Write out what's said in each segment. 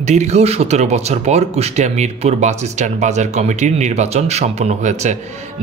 দীর্ঘ ১৭ বছর পর কুষ্টিয়া মিরপুর বাস স্ট্যান্ড বাজার কমিটির নির্বাচন সম্পন্ন হয়েছে।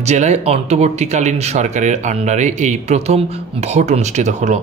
জেলায় অন্তর্বর্তীকালীন সরকারের আন্ডারে এই প্রথম ভোট অনুষ্ঠিত হলো।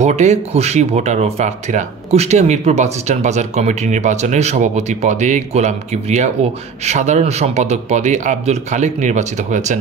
ভোটে খুশি ভোটার ও প্রার্থীরা। কুষ্টিয়া মিরপুর বাস স্ট্যান্ড বাজার কমিটির নির্বাচনে সভাপতি পদে গোলাম কিবরিয়া ও সাধারণ সম্পাদক পদে আব্দুল খালেক নির্বাচিত হয়েছেন।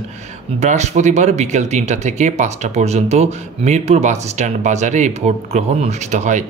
বৃহস্পতিবার বিকেল ৩টা থেকে ৫টা পর্যন্ত মিরপুর বাস স্ট্যান্ড বাজারে এই ভোট গ্রহণ অনুষ্ঠিত হয়।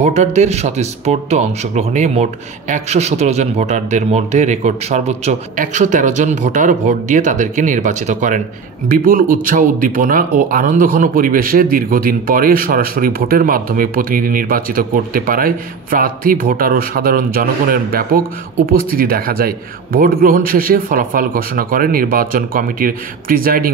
ভোটারদের স্বতঃস্ফূর্ত অংশগ্রহণে মোট ১১৭ জন ভোটারদের মধ্যে রেকর্ড সর্বোচ্চ ১১৩ জন ভোটার ভোট দিয়ে তাদেরকে নির্বাচিত করেন। বিপুল উৎসাহ উদ্দীপনা ও আনন্দঘন পরিবেশে দীর্ঘদিন পরে সরাসরি ভোটের মাধ্যমে প্রতিনিধি নির্বাচিত করতে পারায় প্রার্থী, ভোটার ও সাধারণ জনগণের ব্যাপক উপস্থিতি দেখা যায়। ভোট গ্রহণ শেষে ফলাফল ঘোষণা করেন নির্বাচন কমিটির প্রিজাইডিং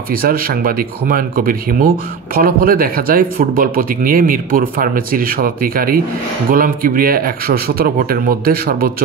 অফিসার সাংবাদিক হুমায়ুন কবির হিমু। ফলাফলে দেখা যায় ফুটবল প্রতীক নিয়ে মিরপুর ফার্মেসির স্বত্বাধিকারী গোলাম কিবরিয়া ১১৭ ভোটের মধ্যে সর্বোচ্চ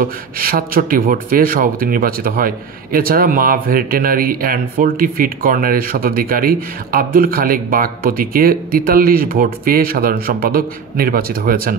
৬৭ ভোট পেয়ে সভাপতি নির্বাচিত হয়। এছাড়া মা ভেটেরিনারি অ্যান্ড পোল্ট্রি ফিড কর্নারের স্বত্বাধিকারী আব্দুল খালেক বাঘ প্রতীকে ৪৩ ভোট পেয়ে সাধারণ সম্পাদক নির্বাচিত হয়েছেন।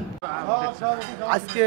আজকে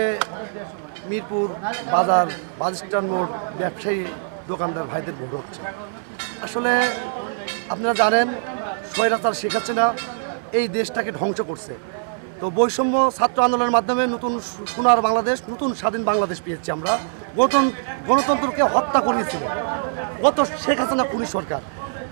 মিরপুর বাজার বাস স্ট্যান্ড মোড় ব্যবসায়ী দোকানদার ভাইদের ভোট হচ্ছে। আসলে আপনারা জানেন স্বৈরাচার শেখ হাসিনা এই দেশটাকে ধ্বংস করছে। তো বৈষম্য ছাত্র আন্দোলনের মাধ্যমে নতুন সোনার বাংলাদেশ, নতুন স্বাধীন বাংলাদেশ পেয়েছি আমরা। গণতন্ত্রকে হত্যা করিয়েছিল গত শেখ হাসিনা খুনি সরকার।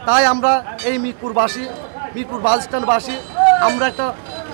তাই আমরা এই মিরপুর বাস স্ট্যান্ডবাসী আমরা একটা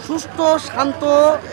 সুষ্ঠু, শান্ত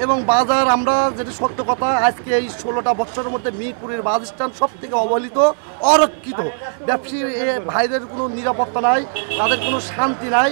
এবং বাজার, আমরা যেটা সত্য কথা, আজকে এই 16টা বছরের মধ্যে মিরপুরের বাস স্ট্যান্ড সব থেকে অবহেলিত, অরক্ষিত। ব্যবসায়ী ভাইদের কোনো নিরাপত্তা নাই, তাদের কোনো শান্তি নাই।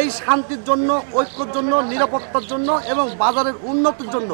এই শান্তির জন্য, ঐক্যর জন্য, নিরাপত্তার জন্য এবং বাজারের উন্নতির জন্য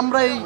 আমরা এই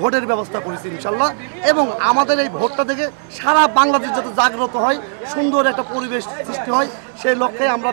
ভোটের ব্যবস্থা করেছি ইনশাল্লাহ। এবং আমাদের এই ভোটটা থেকে সারা বাংলাদেশ যাতে জাগ্রত হয়, সুন্দর একটা পরিবেশ সৃষ্টি হয়, সেই লক্ষ্যে আমরা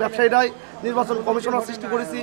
ব্যবসায়ীরাই নির্বাচন কমিশনার সৃষ্টি করেছি,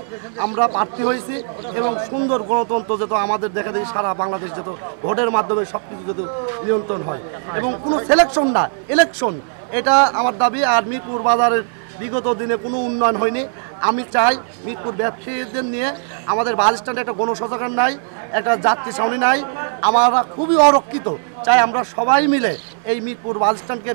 আমরা প্রার্থী হয়েছি এবং সুন্দর গণতন্ত্র যত আমাদের দেখা দেখি সারা বাংলাদেশ যত ভোটের মাধ্যমে সব কিছু যত নিয়ন্ত্রণ হয় এবং কোনো সিলেকশন না, ইলেকশন, এটা আমার দাবি। আর মিরপুর বাজারের বিগত দিনে কোনো উন্নয়ন হয়নি। আমি চাই মিরপুর ব্যবসায়ীদের নিয়ে আমাদের বাস স্ট্যান্ডে একটা গণশৌচাগার নাই, একটা যাত্রী ছাউনি নাই, আমরা খুবই অরক্ষিত। চাই আমরা সবাই মিলে এই মিরপুর বাস স্ট্যান্ডকে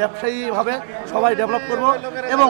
ব্যবসায়ীভাবে সবাই ডেভেলপ করব এবং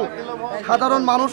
সাধারণ মানুষ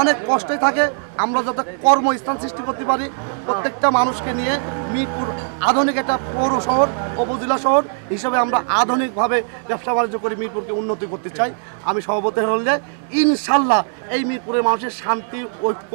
অনেক কষ্টে থাকে, আমরা যাতে কর্মস্থান সৃষ্টি করতে পারি। প্রত্যেকটা মানুষকে নিয়ে মিরপুর আধুনিক একটা পৌর শহর, উপজেলা শহর হিসেবে আমরা আধুনিকভাবে ব্যবসা বাণিজ্য করে মিরপুরকে উন্নতি করতে চাই। আমি সভাপতি হলে ইনশাল্লাহ এই মিরপুরের মানুষের শান্তি, ঐক্য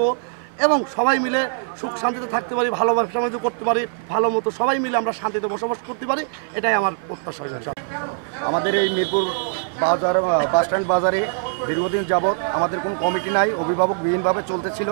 এবং সবাই মিলে সুখ শান্তিতে থাকতে পারি, ভালো ব্যবসা বাণিজ্য করতে পারি, ভালো মতো সবাই মিলে আমরা শান্তিতে বসবাস করতে পারি, এটাই আমার প্রত্যাশা। আমাদের এই মিরপুর বাস স্ট্যান্ড বাজারে দীর্ঘদিন যাবৎ আমাদের কোনো কমিটি নাই, অভিভাবকবিহীনভাবে চলতেছিল।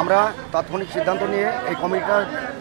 আমরা তাৎক্ষণিক সিদ্ধান্ত নিয়ে এই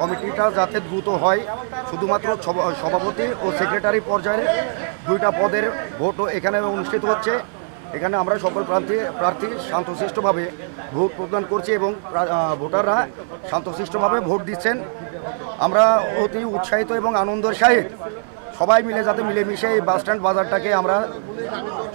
কমিটিটা যাতে দ্রুত হয়, শুধুমাত্র সভাপতি ও সেক্রেটারি পর্যায়ে 2টা পদের ভোটও এখানে অনুষ্ঠিত হচ্ছে। এখানে আমরা সকল প্রার্থী শান্তশিষ্টভাবে ভোট প্রদান করছি এবং ভোটাররা শান্তশিষ্টভাবে ভোট দিচ্ছেন। আমরা অতি উৎসাহিত এবং আনন্দের সহিত সবাই মিলে যাতে মিলেমিশে এই বাস স্ট্যান্ড বাজারটাকে আমরা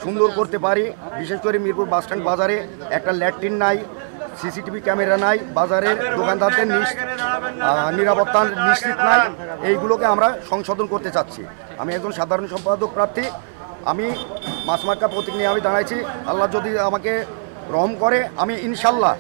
সুন্দর করতে পারি। বিশেষ করে মিরপুর বাস স্ট্যান্ড বাজারে একটা ল্যাট্রিন নাই, সিসিটিভি ক্যামেরা নাই, বাজারের দোকানদারদের নিরাপত্তা নিশ্চিত নাই, এইগুলোকে আমরা সংশোধন করতে চাচ্ছি। আমি একজন সাধারণ সম্পাদক প্রার্থী, আমি মাসমার্কা প্রতীক নিয়ে আমি দাঁড়াইছি। আল্লাহ যদি আমাকে রহম করে আমি ইনশাল্লাহ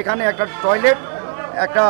এখানে একটা টয়লেট, একটা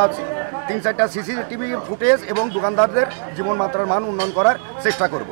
3-4টা সিসিটিভি ফুটেজ এবং দোকানদারদের জীবনমাত্রার মান উন্নয়ন করার চেষ্টা করব।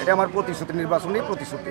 এটা আমার প্রতিশ্রুতি, নির্বাচনী প্রতিশ্রুতি।